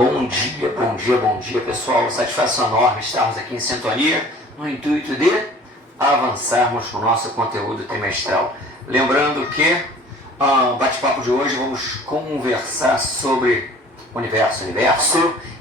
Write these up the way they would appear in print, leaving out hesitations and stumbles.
Bom dia, bom dia, bom dia, pessoal. Satisfação enorme estarmos aqui em sintonia no intuito de avançarmos no nosso conteúdo trimestral. Lembrando que no bate-papo de hoje vamos conversar sobre o universo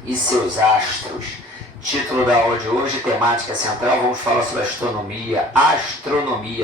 e seus astros. Título da aula de hoje, temática central, vamos falar sobre astronomia,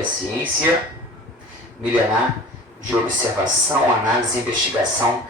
ciência milenar de observação, análise e investigação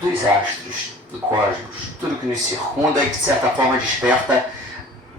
dos astros, do cosmos, tudo que nos circunda e que de certa forma desperta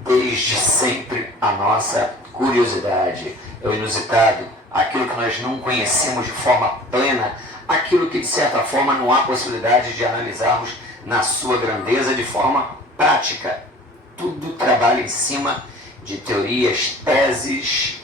desde sempre a nossa curiosidade. É o inusitado, aquilo que nós não conhecemos de forma plena, aquilo que de certa forma não há possibilidade de analisarmos na sua grandeza de forma prática. Tudo trabalha em cima de teorias, teses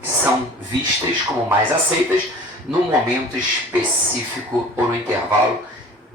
que são vistas como mais aceitas num momento específico ou no intervalo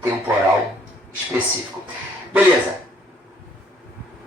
temporal específico. Beleza.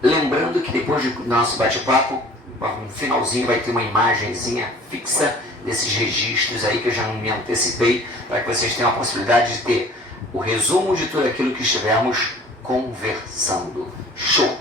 Lembrando que depois do nosso bate-papo, no finalzinho vai ter uma imagenzinha fixa desses registros aí que eu já me antecipei para que vocês tenham a possibilidade de ter o resumo de tudo aquilo que estivermos conversando. Show!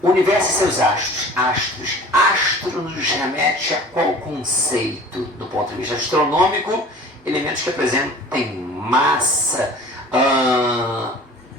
O universo e seus astros. Astro nos remete a qual conceito do ponto de vista astronômico? Elementos que apresentem massa.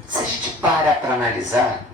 Se a gente para analisar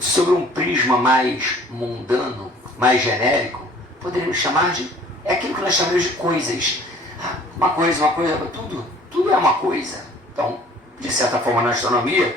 sobre um prisma mais mundano, mais genérico, poderíamos chamar de... é aquilo que nós chamamos de coisas. Uma coisa, tudo é uma coisa. Então, de certa forma, na astronomia,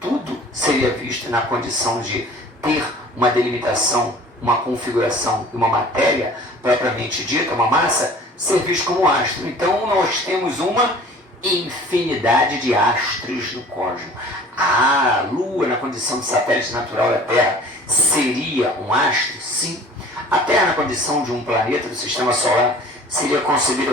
tudo seria visto na condição de ter uma delimitação, uma configuração e uma matéria propriamente dita, uma massa, ser visto como astro. Então, nós temos uma infinidade de astros no cosmos. A Lua, na condição de satélite natural da Terra, seria um astro? Sim. A Terra, na condição de um planeta do Sistema Solar, seria concebida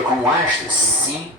como um astro? Sim.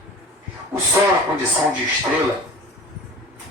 O Sol, na condição de estrela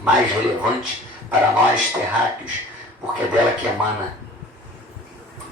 mais relevante para nós terráqueos, porque é dela que emana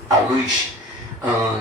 a luz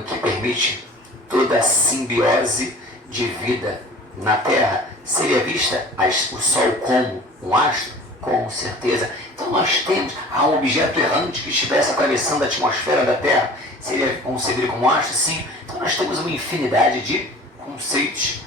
que permite toda a simbiose de vida na Terra, seria vista o Sol como um astro? Com certeza. Então nós temos um objeto errante que estivesse atravessando a atmosfera da Terra, seria concebido como astro? Sim. Então nós temos uma infinidade de conceitos,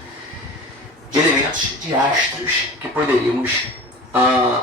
de elementos, de astros que poderíamos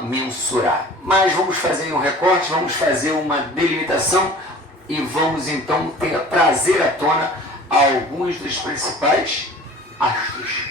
mensurar. Mas vamos fazer um recorte, vamos fazer uma delimitação e vamos então trazer à tona alguns dos principais astros,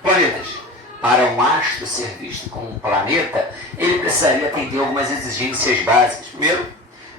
planetas. Para um astro ser visto como um planeta, ele precisaria atender algumas exigências básicas. Primeiro,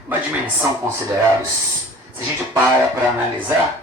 uma dimensão considerável. Se a gente para analisar,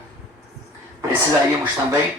precisaríamos também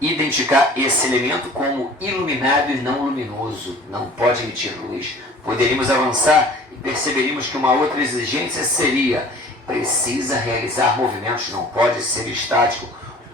identificar esse elemento como iluminado e não luminoso. Não pode emitir luz. Poderíamos avançar e perceberíamos que uma outra exigência seria: precisa realizar movimentos, não pode ser estático.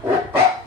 Opa!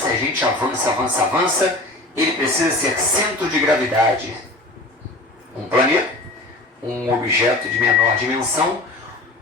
Se a gente avança, ele precisa ser centro de gravidade. Um planeta, um objeto de menor dimensão,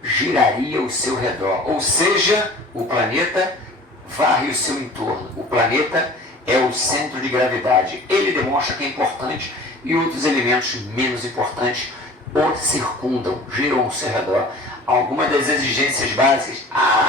giraria ao seu redor. Ou seja, o planeta varre o seu entorno. O planeta é o centro de gravidade. Ele demonstra que é importante e outros elementos menos importantes o circundam, giram ao seu redor. Algumas das exigências básicas.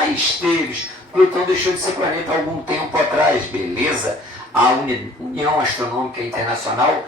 Esteves, Plutão deixou de ser planeta há algum tempo atrás. Beleza. A União Astronômica Internacional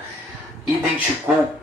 identificou,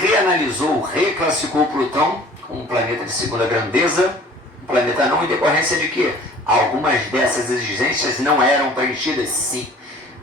reanalisou, reclassificou Plutão como um planeta de segunda grandeza, um planeta não, em decorrência de que algumas dessas exigências não eram preenchidas. Sim.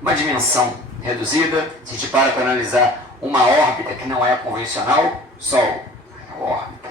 Uma dimensão reduzida, se a gente para analisar uma órbita que não é convencional, Sol, a órbita,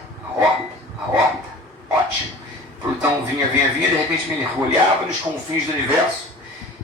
ótimo. Plutão vinha, de repente mergulhava nos confins do universo.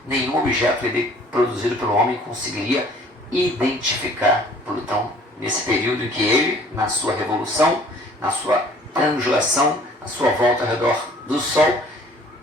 Nenhum objeto produzido pelo homem conseguiria identificar Plutão nesse período em que ele, na sua revolução, na sua translação, na sua volta ao redor do Sol,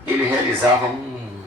ele realizava um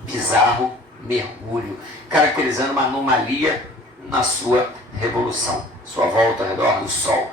bizarro mergulho, caracterizando uma anomalia na sua revolução, sua volta ao redor do Sol.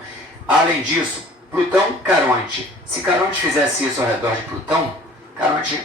Além disso, Plutão, Caronte. Se Caronte fizesse isso ao redor de Plutão, Caronte,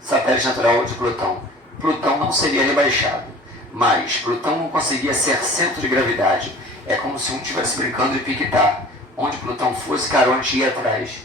satélite natural de Plutão, Plutão não seria rebaixado. mas Plutão não conseguia ser centro de gravidade. É como se um estivesse brincando de piquetar. Onde Plutão fosse, Caronte ia atrás.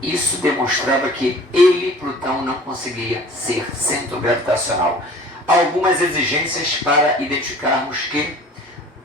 Isso demonstrava que ele, Plutão, não conseguia ser centro gravitacional. Algumas exigências para identificarmos que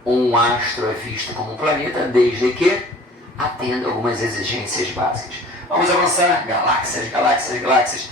um astro é visto como um planeta, desde que atenda algumas exigências básicas. Vamos avançar. Galáxias, galáxias, galáxias.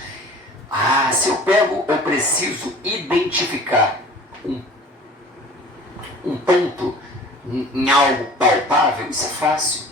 Se eu pego ou preciso identificar um ponto em algo palpável, isso é fácil.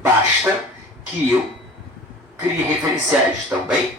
Basta que eu crie referenciais também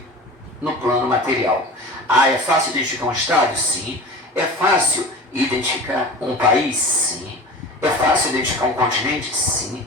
no plano material. É fácil identificar um estado? Sim. É fácil identificar um país? Sim. É fácil identificar um continente? Sim.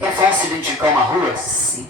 É fácil identificar uma rua? Sim.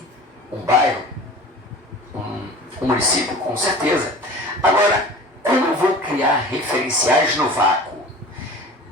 Um bairro? Um município? Com certeza. Agora, como eu vou criar referenciais no vácuo?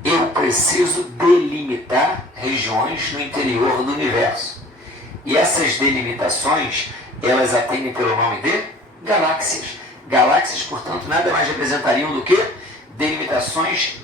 Eu preciso delimitar regiões no interior do universo. E essas delimitações, elas atendem pelo nome de galáxias. Galáxias, portanto, nada mais representariam do que delimitações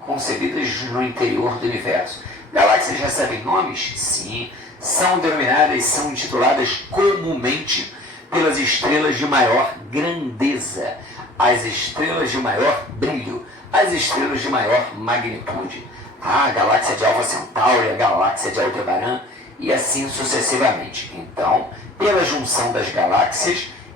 concebidas no interior do universo. Galáxias recebem nomes? Sim. São denominadas, são intituladas comumente pelas estrelas de maior grandeza, as estrelas de maior brilho, as estrelas de maior magnitude. A galáxia de Alfa Centauri, a galáxia de Aldebaran, e assim sucessivamente. Então, pela junção das galáxias,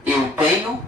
eu tenho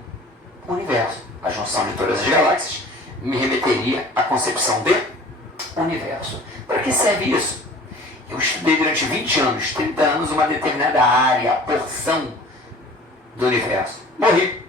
o universo. A junção de todas as galáxias me remeteria à concepção de universo. Para que serve isso? Eu estudei durante 20 anos, 30 anos, uma determinada área, porção do universo. Morri.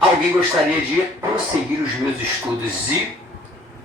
Alguém gostaria de prosseguir os meus estudos e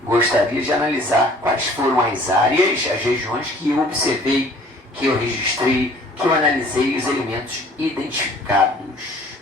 gostaria de analisar quais foram as áreas, as regiões que eu observei, que eu registrei, que eu analisei os elementos identificados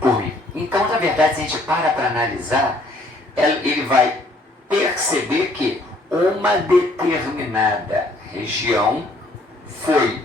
por mim. Então, na verdade, se a gente para analisar, ele vai perceber que uma determinada região foi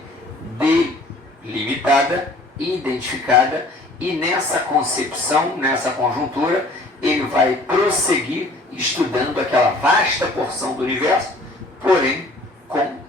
delimitada, identificada, e nessa concepção, nessa conjuntura, ele vai prosseguir estudando aquela vasta porção do universo, porém com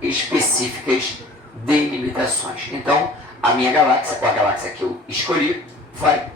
específicas delimitações. Então, a minha galáxia, com a galáxia que eu escolhi, vai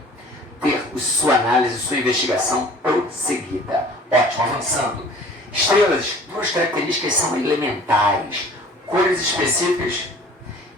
ter sua análise, sua investigação prosseguida. Ótimo, avançando. Estrelas, duas características são elementares: cores específicas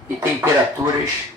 e temperaturas,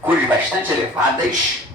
cores bastante elevadas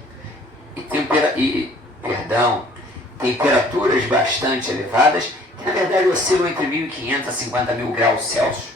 temperaturas bastante elevadas, que na verdade oscilam entre 1.500 a 50.000 graus Celsius,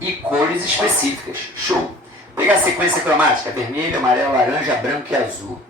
e cores específicas. Show! Vou pegar a sequência cromática: vermelho, amarelo, laranja, branco e azul.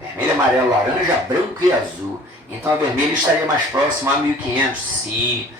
Vermelho, amarelo, laranja, branco e azul. Então a vermelha estaria mais próxima a 1.500, sim.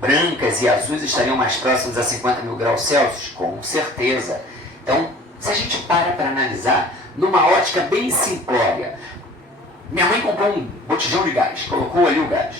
Brancas e azuis estariam mais próximos a 50.000 graus Celsius? Com certeza. Então, se a gente para analisar, numa ótica bem simplória, minha mãe comprou um botijão de gás, colocou ali o gás.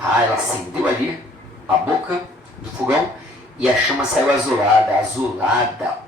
Ela acendeu ali a boca do fogão e a chama saiu azulada.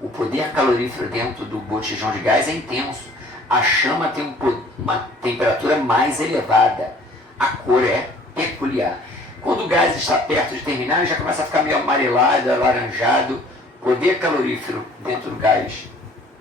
O poder calorífero dentro do botijão de gás é intenso. A chama tem uma temperatura mais elevada. A cor é peculiar. Quando o gás está perto de terminar, já começa a ficar meio amarelado, alaranjado. Poder calorífero dentro do gás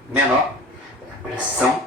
menor, a pressão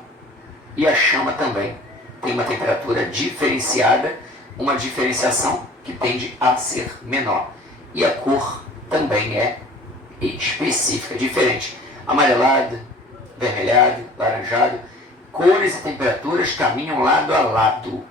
e a chama também tem uma temperatura diferenciada, uma diferenciação que tende a ser menor. E a cor também é específica, diferente. Amarelado, vermelhado, laranjado. Cores e temperaturas caminham lado a lado.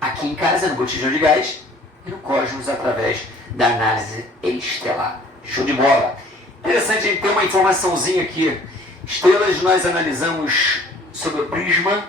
Aqui em casa, no botijão de gás, e no cosmos através da análise estelar. Show de bola! Interessante a gente ter uma informaçãozinha aqui. Estrelas nós analisamos sob o prisma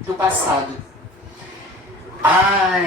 do passado.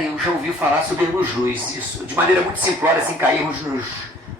Eu já ouvi falar sobre anos-luz, isso, de maneira muito simplória, sem cairmos nos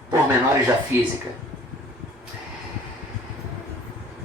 pormenores da física.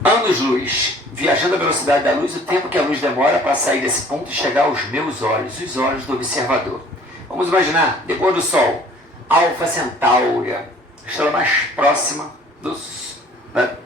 Anos-luz, viajando à velocidade da luz, o tempo que a luz demora para sair desse ponto e chegar aos meus olhos, os olhos do observador. Vamos imaginar, depois do Sol, Alfa Centauri, a estrela mais próxima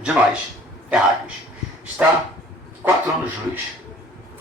de nós, terráqueos, está 4 anos-luz.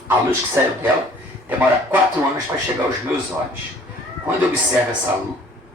A luz que saiu dela demora 4 anos para chegar aos meus olhos. Quando eu observo essa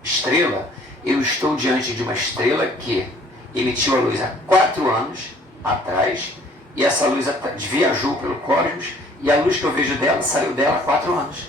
estrela, eu estou diante de uma estrela que emitiu a luz há 4 anos atrás, e essa luz viajou pelo cosmos, e a luz que eu vejo dela saiu dela há 4 anos.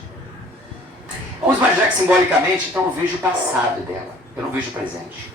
Vamos imaginar que simbolicamente, então eu vejo o passado dela, eu não vejo o presente.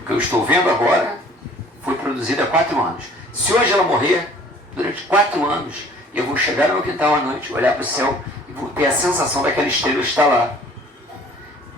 O que eu estou vendo agora foi produzido há 4 anos. Se hoje ela morrer, durante 4 anos, eu vou chegar no meu quintal à noite, olhar para o céu e vou ter a sensação daquela estrela estar lá.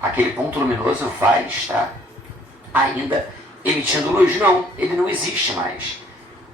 Aquele ponto luminoso vai estar ainda emitindo luz? Não, ele não existe mais.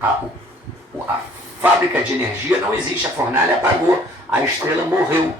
A fábrica de energia não existe, a fornalha apagou, a estrela morreu.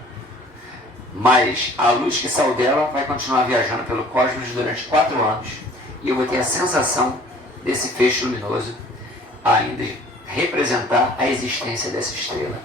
Mas a luz que saiu dela vai continuar viajando pelo cosmos durante 4 anos. E eu vou ter a sensação desse feixe luminoso ainda representar a existência dessa estrela.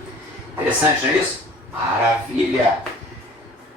Interessante, não é isso? Maravilha!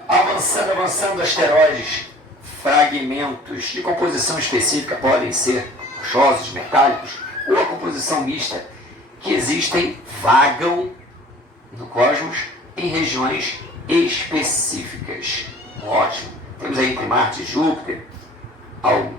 Avançando, asteroides, fragmentos de composição específica podem ser rochosos, metálicos, ou a composição mista, que existem, vagam no cosmos em regiões específicas. Ótimo. Temos aí entre Marte e Júpiter,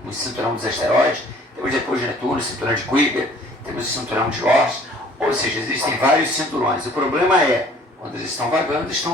o cinturão dos asteroides, temos depois de Netuno, o cinturão de Kuiper, temos o cinturão de Oort, ou seja, existem vários cinturões. O problema é, quando eles estão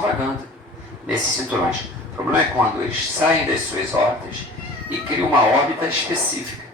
vagando nesses cinturões. O problema é quando eles saem das suas órbitas e criam uma órbita específica.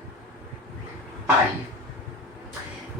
Aí,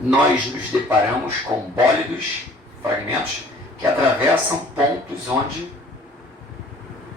nós nos deparamos com bólidos, fragmentos, que atravessam pontos onde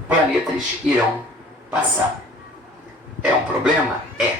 planetas irão passar. É um problema? É.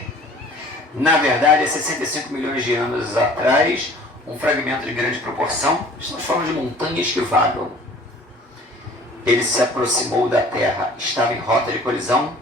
Na verdade, há 65 milhões de anos atrás, um fragmento de grande proporção, estamos falando de montanhas que vagam. Ele se aproximou da Terra, estava em rota de colisão,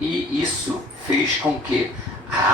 e isso fez com que,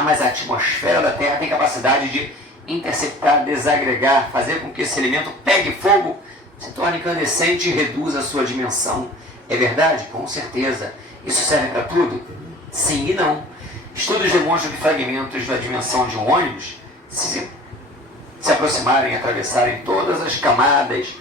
mas a atmosfera da Terra tem capacidade de interceptar, desagregar, fazer com que esse elemento pegue fogo, se torne incandescente e reduza a sua dimensão. É verdade? Com certeza. Isso serve para tudo? Sim e não. Estudos demonstram que fragmentos da dimensão de um ônibus, se aproximarem e atravessarem todas as camadas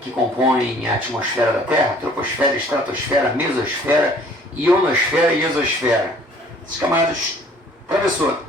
que compõem a atmosfera da Terra, troposfera, estratosfera, mesosfera, ionosfera e exosfera. Essas camadas atravessou,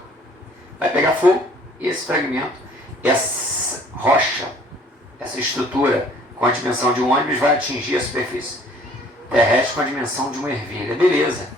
vai pegar fogo, e esse fragmento, essa rocha, essa estrutura com a dimensão de um ônibus vai atingir a superfície terrestre com a dimensão de uma ervilha. Beleza,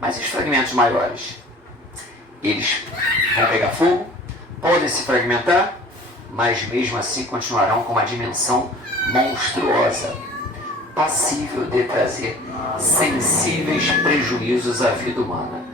mas esses fragmentos maiores, eles vão pegar fogo, podem se fragmentar, mas mesmo assim continuarão com uma dimensão monstruosa, passível de trazer sensíveis prejuízos à vida humana.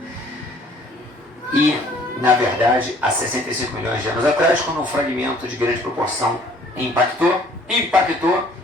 E, na verdade, há 65 milhões de anos atrás, quando um fragmento de grande proporção impactou,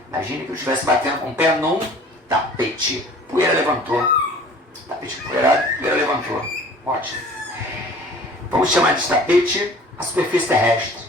imagine que eu estivesse batendo com o pé num tapete, poeira levantou, tapete empoeirado, poeira levantou, ótimo. Vamos chamar de tapete a superfície terrestre.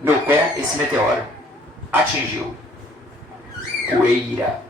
Meu pé, esse meteoro, atingiu poeira.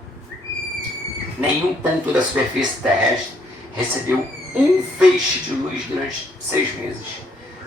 Nenhum ponto da superfície terrestre recebeu um feixe de luz durante 6 meses.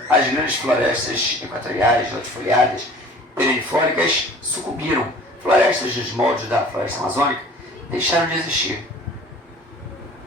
As grandes florestas equatoriais, latifoliadas, perennifólicas sucumbiram. Florestas dos moldes da floresta amazônica deixaram de existir.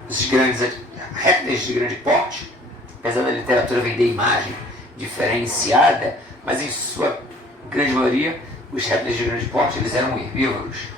Os grandes répteis de grande porte, apesar da literatura vender imagem diferenciada, mas em sua grande maioria, os répteis de grande porte, eles eram herbívoros.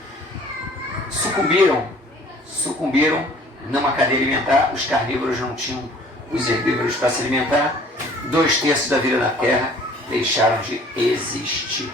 Sucumbiram numa cadeia alimentar, os carnívoros não tinham os herbívoros para se alimentar, 2/3 da vida na Terra deixaram de existir.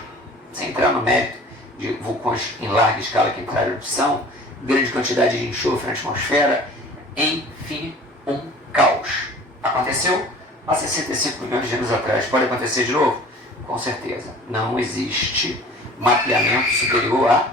Sem entrar no mérito de vulcões em larga escala que entraram em erupção, grande quantidade de enxofre na atmosfera, enfim, um caos. Aconteceu há 65 milhões de anos atrás. Pode acontecer de novo? Com certeza. Não existe mapeamento superior a...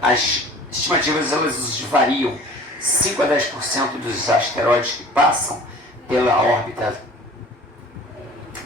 As estimativas elas variam. 5 a 10% dos asteroides que passam pela órbita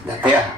da Terra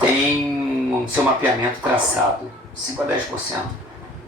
tem o seu mapeamento traçado. 5 a 10%.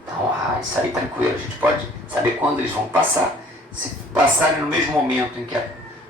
Então, isso aí tranquilo. A gente pode saber quando eles vão passar. Se passarem no mesmo momento em que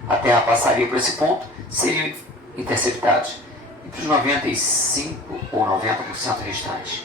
a Terra passaria por esse ponto, seriam interceptados. E para os 95% ou 90% restantes,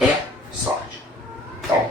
é sorte. Então,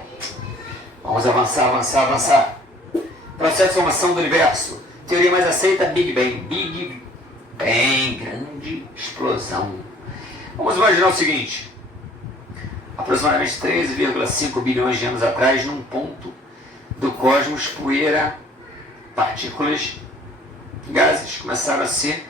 vamos avançar. Processo de formação do universo. Teoria mais aceita, Big Bang. Big Bang, grande explosão. Vamos imaginar o seguinte. Aproximadamente 13,5 bilhões de anos atrás, num ponto do cosmos, poeira, partículas, gases começaram a se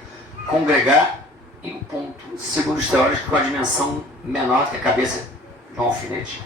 congregar em um ponto, segundo os teóricos, com a dimensão menor que a cabeça de um alfinete.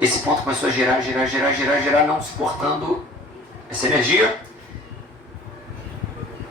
Esse ponto começou a girar, não suportando essa energia,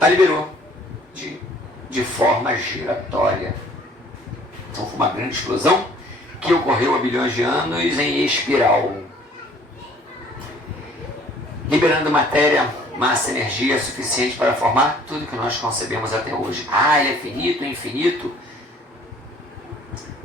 a liberou de forma giratória. Então foi uma grande explosão que ocorreu há bilhões de anos em espiral, liberando matéria, massa, energia suficiente para formar tudo que nós concebemos até hoje. Ele é finito, infinito.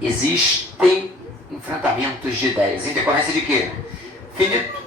Existem enfrentamentos de ideias. Em decorrência de quê? Finito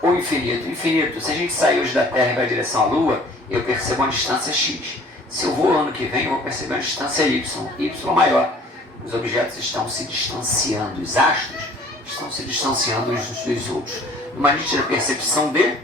ou infinito? Infinito. Se a gente sair hoje da Terra e vai em direção à Lua, eu percebo uma distância x. Se eu vou ano que vem, eu vou perceber uma distância y. Y maior. Os objetos estão se distanciando, os astros estão se distanciando uns dos outros. Uma nítida percepção de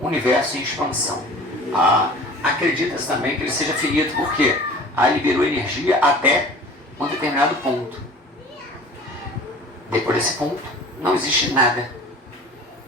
universo em expansão. Acredita-se também que ele seja finito, porque liberou energia até um determinado ponto. Depois desse ponto, não existe nada.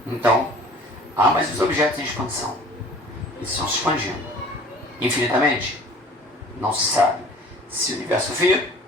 Então, mas os objetos em expansão, eles estão se expandindo infinitamente? Não se sabe. Se o universo finito,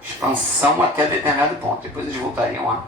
expansão até determinado ponto. Depois eles voltariam a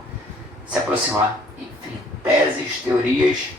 se aproximar. Enfim, teses, teorias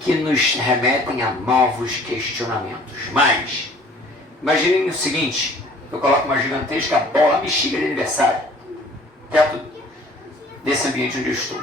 que nos remetem a novos questionamentos. Mas, imaginem o seguinte, eu coloco uma gigantesca bola, bexiga de aniversário, perto desse ambiente onde eu estou.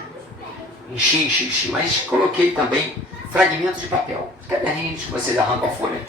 Enchi, mas coloquei também fragmentos de papel, caderninhos que vocês arrancam a folha,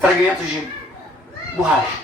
fragmentos de borracha.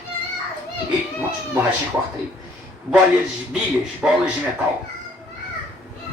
Peguei um monte de borrachinha e cortei. Bolas de metal.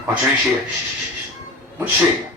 Continuei cheia. Muito cheia.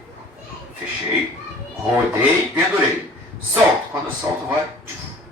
Fechei, rodei, pendurei. Solto. Quando eu solto, vai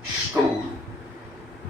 estouro.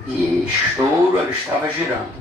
E estouro, ela estava girando.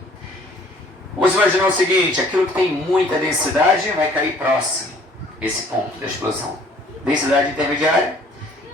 Vamos imaginar o seguinte, aquilo que tem muita densidade vai cair próximo. Esse ponto da explosão. Densidade intermediária,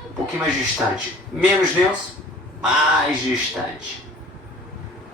um pouquinho mais distante. Menos denso, mais distante.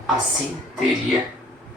Assim teria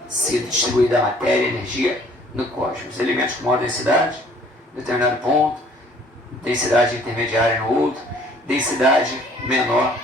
sido distribuída a matéria e a energia no cosmos. Elementos com maior densidade, determinado ponto, densidade intermediária no outro, densidade menor,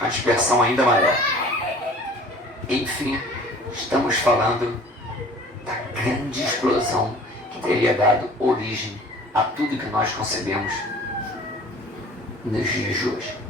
a dispersão ainda maior. Enfim, estamos falando da grande explosão que teria dado origem a tudo que nós concebemos nos dias de hoje.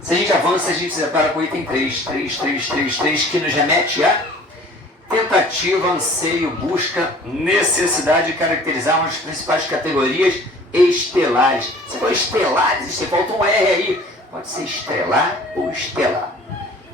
Se a gente avança, a gente se depara com o item 3, que nos remete a tentativa, anseio, busca, necessidade de caracterizar uma das principais categorias estelares. Você falou estelares, você faltou um R aí. Pode ser estrelar ou estelar.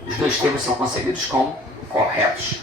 Os dois termos são concebidos como corretos.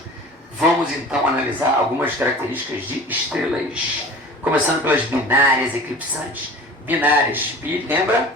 Vamos então analisar algumas características de estrelas. Começando pelas binárias eclipsantes. Binárias, lembra?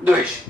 2.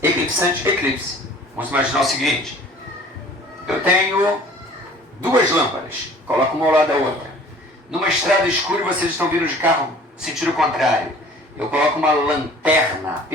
Eclipsante, eclipse. Vamos imaginar o seguinte. Eu tenho duas lâmpadas. Coloco uma ao lado da outra. Numa estrada escura, vocês estão vindo de carro sentido contrário. Eu coloco uma lanterna.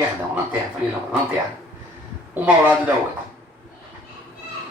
Lanterna. Uma ao lado da outra.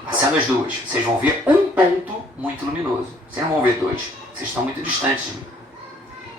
Acendo as duas. Vocês vão ver um ponto muito luminoso. Vocês não vão ver dois. Vocês estão muito distantes de mim.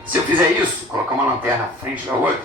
Se eu fizer isso, colocar uma lanterna à frente da outra,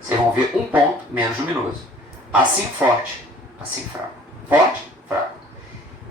vocês vão ver um ponto menos luminoso. Assim forte, assim fraco. Forte, fraco.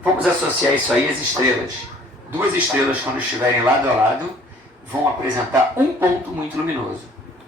Vamos associar isso aí às estrelas. Duas estrelas, quando estiverem lado a lado, vão apresentar um ponto muito luminoso.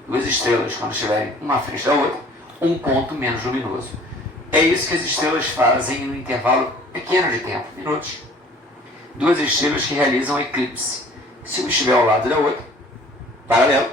Duas estrelas, quando estiverem uma à frente da outra, um ponto menos luminoso. É isso que as estrelas fazem em um intervalo pequeno de tempo, minutos. Duas estrelas que realizam eclipse. Se uma estiver ao lado da outra, paralelo,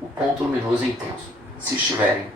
o ponto luminoso é intenso. Se estiverem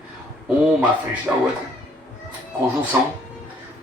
uma à frente da outra, conjunção,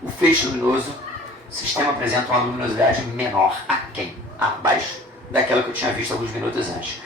o feixe luminoso, o sistema apresenta uma luminosidade menor, abaixo daquela que eu tinha visto alguns minutos antes.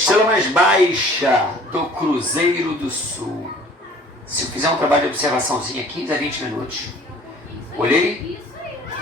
Estrela mais baixa do Cruzeiro do Sul. Se eu fizer um trabalho de observaçãozinha, 15 a 20 minutos, olhei,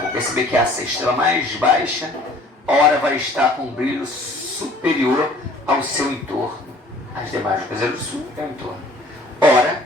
vou perceber que essa estrela mais baixa, ora vai estar com um brilho superior ao seu entorno. As demais do Cruzeiro do Sul é o entorno. Ora,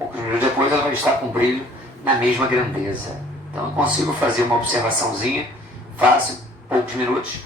o Cruzeiro depois ela vai estar com um brilho na mesma grandeza. Então eu consigo fazer uma observaçãozinha, fácil, poucos minutos,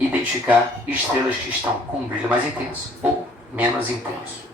identificar estrelas que estão com um brilho mais intenso ou menos intenso.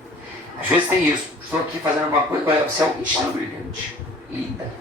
Às vezes tem isso, estou aqui fazendo alguma coisa, olha, o céu estrela brilhante, linda.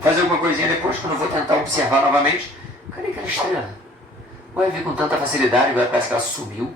Fazer alguma coisinha depois, quando eu vou tentar observar novamente, cadê aquela estrela? Vai vir com tanta facilidade, parece que ela sumiu.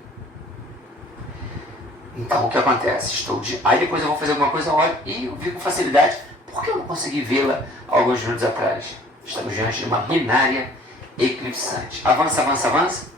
Então o que acontece? Aí depois eu vou fazer alguma coisa, olha, e eu vi com facilidade, por que eu não consegui vê-la alguns minutos atrás? Estamos diante de uma binária eclipsante. Avança, avança, avança.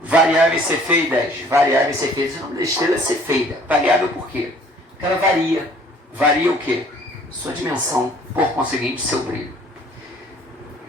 Variáveis cefeidas. Variáveis cefeidas. O nome da estrela é cefeida. Variável por quê? Porque ela varia. Varia o quê? Sua dimensão, por conseguinte, seu brilho.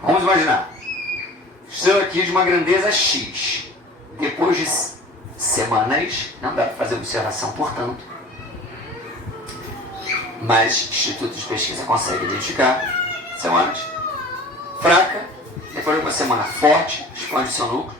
Vamos imaginar. Estrela aqui de uma grandeza X. Depois de semanas, não dá para fazer observação, portanto, mas Instituto de Pesquisa consegue identificar semanas. Fraca, depois de uma semana forte, expande o seu núcleo,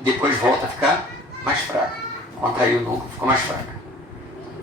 depois volta a ficar mais fraca. Contraiu o núcleo, ficou mais fraca.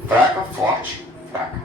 Fraca, forte, fraca.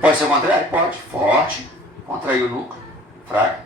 Pode ser o contrário? Pode. Forte, contraiu o núcleo, fraca,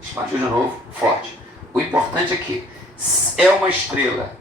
expandiu de novo, forte. O importante é que é uma estrela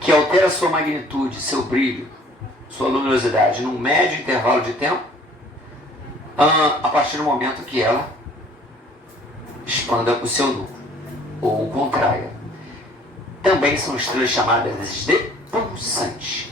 que altera sua magnitude, seu brilho, sua luminosidade num médio intervalo de tempo, a partir do momento que ela expanda o seu núcleo ou contraia. Também são estrelas chamadas de pulsantes.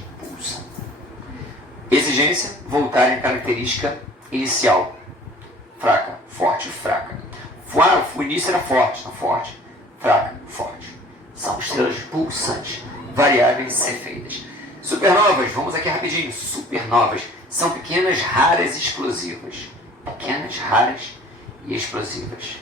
Exigência, voltar à característica inicial. Fraca, forte, fraca. O início era forte, não forte. Fraca, forte. São estrelas pulsantes, variáveis cefeidas. Supernovas, vamos aqui rapidinho. Supernovas são pequenas, raras e explosivas. Pequenas, raras e explosivas.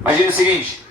Imagina o seguinte,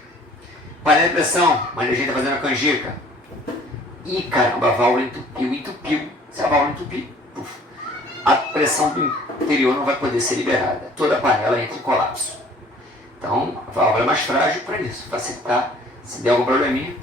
panela de pressão, mas a gente está fazendo a canjica. Ih, caramba, a válvula entupiu. Se a válvula entupir, a pressão do interior não vai poder ser liberada. Toda a panela entra em colapso. Então, a válvula é mais frágil para isso, facilitar, se der algum probleminha,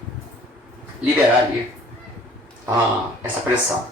liberar ali essa pressão.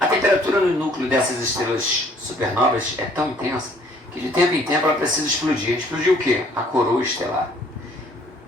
A temperatura no núcleo dessas estrelas supernovas é tão intensa que de tempo em tempo ela precisa explodir. Explodir o quê? A coroa estelar.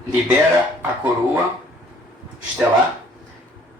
Libera a coroa estelar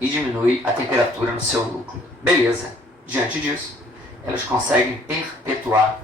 e diminui a temperatura no seu núcleo. Beleza. Diante disso, elas conseguem perpetuar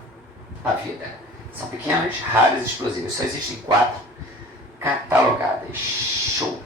a vida. São pequenas, raras e explosivas. Só existem 4 catalogadas. Show!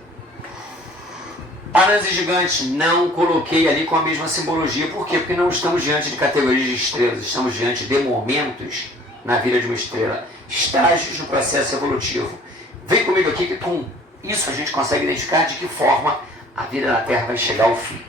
Anãs e gigantes, não coloquei ali com a mesma simbologia. Por quê? Porque não estamos diante de categorias de estrelas. Estamos diante de momentos na vida de uma estrela. Estágios no processo evolutivo. Vem comigo aqui que com isso a gente consegue identificar de que forma a vida na Terra vai chegar ao fim.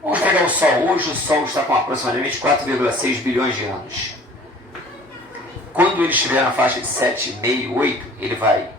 Vamos pegar o Sol. Hoje o Sol está com aproximadamente 4,6 bilhões de anos. Quando ele estiver na faixa de 7,5, 8, ele vai,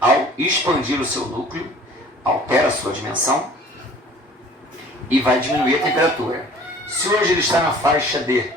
ao expandir o seu núcleo, altera a sua dimensão e vai diminuir a temperatura. Se hoje ele está na faixa de,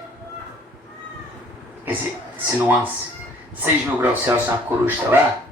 esse nuance, 6.000 graus Celsius na coroa estelar,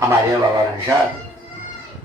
amarelo alaranjado,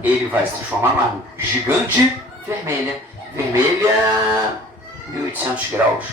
ele vai se transformar numa gigante vermelha. Vermelha, 1.800 graus.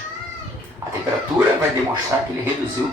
A temperatura vai demonstrar que ele reduziu,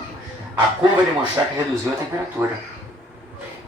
a cor vai demonstrar que reduziu a temperatura.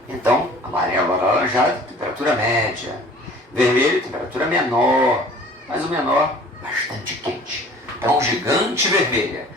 Então, amarelo, alaranjado, temperatura média. Vermelho, temperatura menor, mas o menor, bastante quente. Então, gigante vermelha.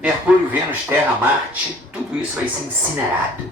Mercúrio, Vênus, Terra, Marte, tudo isso vai ser incinerado.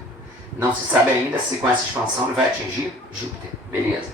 Não se sabe ainda se com essa expansão ele vai atingir Júpiter. Beleza.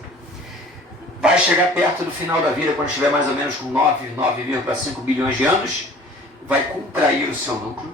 Vai chegar perto do final da vida, quando estiver mais ou menos com 9,5 bilhões de anos, vai contrair o seu núcleo,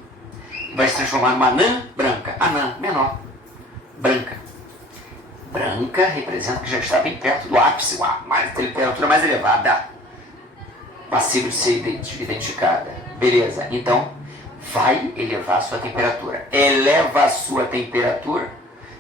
vai se transformar numa anã branca. Anã, menor. Branca. Branca representa que já está bem perto do ápice, a temperatura mais elevada, passível de ser identificada. Beleza, então vai elevar a sua temperatura. Eleva a sua temperatura,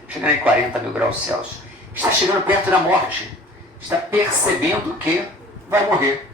chegando em 40.000 graus Celsius. Está chegando perto da morte. está percebendo que vai morrer.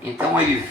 Então ele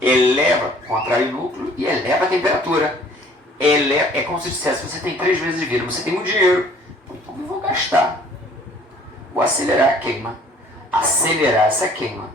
eleva, contrai o núcleo e eleva a temperatura. É como se dissesse, você tem 3 vezes de vida, você tem muito dinheiro, então eu vou gastar. Vou acelerar a queima, acelerar essa queima,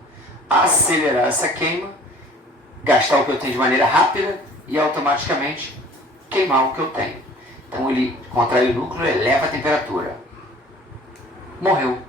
gastar o que eu tenho de maneira rápida e automaticamente queimar o que eu tenho. Então ele contrai o núcleo, eleva a temperatura. Morreu.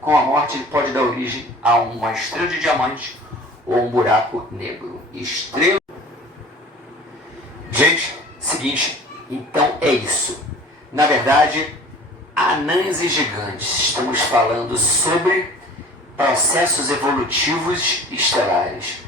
Com a morte ele pode dar origem a uma estrela de diamante ou um buraco negro. Estrela. Gente, seguinte, então é isso. Na verdade, anãs e gigantes, estamos falando sobre processos evolutivos estelares.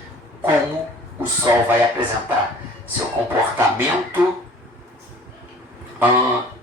Como o Sol vai apresentar seu comportamento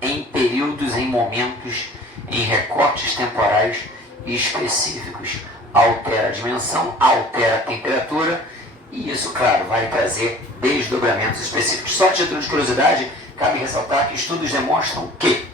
em períodos, em momentos, em recortes temporais específicos. Altera a dimensão, altera a temperatura e isso, claro, vai trazer desdobramentos específicos. Só a título de curiosidade, cabe ressaltar que estudos demonstram que,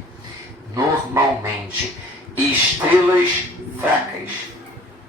normalmente, estrelas fracas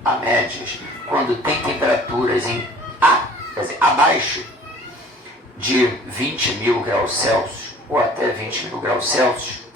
a médias, quando tem temperaturas abaixo de 20 mil graus Celsius, ou até 20 mil graus Celsius,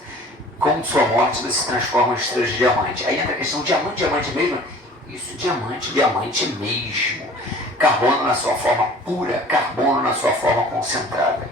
com sua morte elas se transformam em estrelas de diamante. Aí entra a questão diamante mesmo. Isso, diamante mesmo. Carbono na sua forma pura, carbono na sua forma concentrada.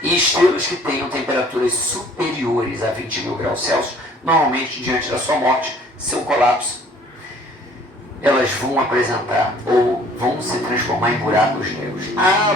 E estrelas que tenham temperaturas superiores a 20 mil graus Celsius, normalmente diante da sua morte, seu colapso, elas vão apresentar ou vão se transformar em buracos negros.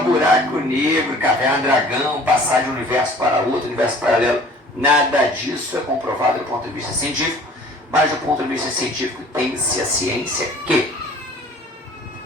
Buraco negro, caverna dragão, passar de um universo para outro, universo paralelo. Nada disso é comprovado do ponto de vista científico, mas do ponto de vista científico tem-se a ciência que,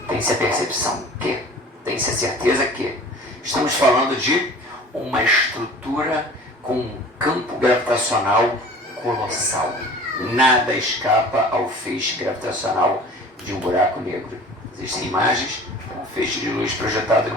tem-se a percepção que, tem-se a certeza que estamos falando de uma estrutura com um campo gravitacional colossal. Nada escapa ao feixe gravitacional de um buraco negro. Existem imagens, um feixe de luz projetado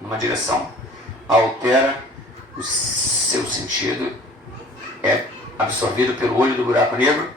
numa direção, altera o seu sentido, é absorvido pelo olho do buraco negro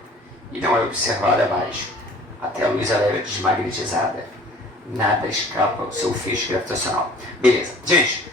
e não é observado abaixo. Até a luz ela é desmagnetizada. Nada escapa ao seu feixe gravitacional. Beleza. Gente,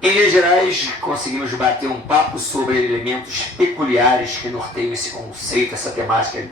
em linhas gerais, conseguimos bater um papo sobre elementos peculiares que norteiam esse conceito, essa temática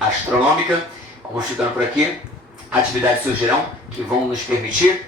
astronômica. Vamos ficando por aqui. Atividades surgirão que vão nos permitir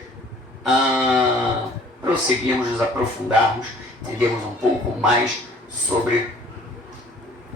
prosseguirmos, nos aprofundarmos, entendermos um pouco mais sobre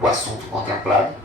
o assunto contemplado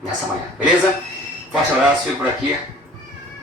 nessa manhã. Beleza? Forte abraço, fico por aqui.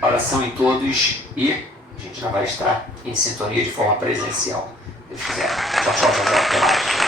Oração em todos e a gente já vai estar em sintonia de forma presencial. Se Deus quiser. Tchau, tchau, tchau, tchau. Até mais.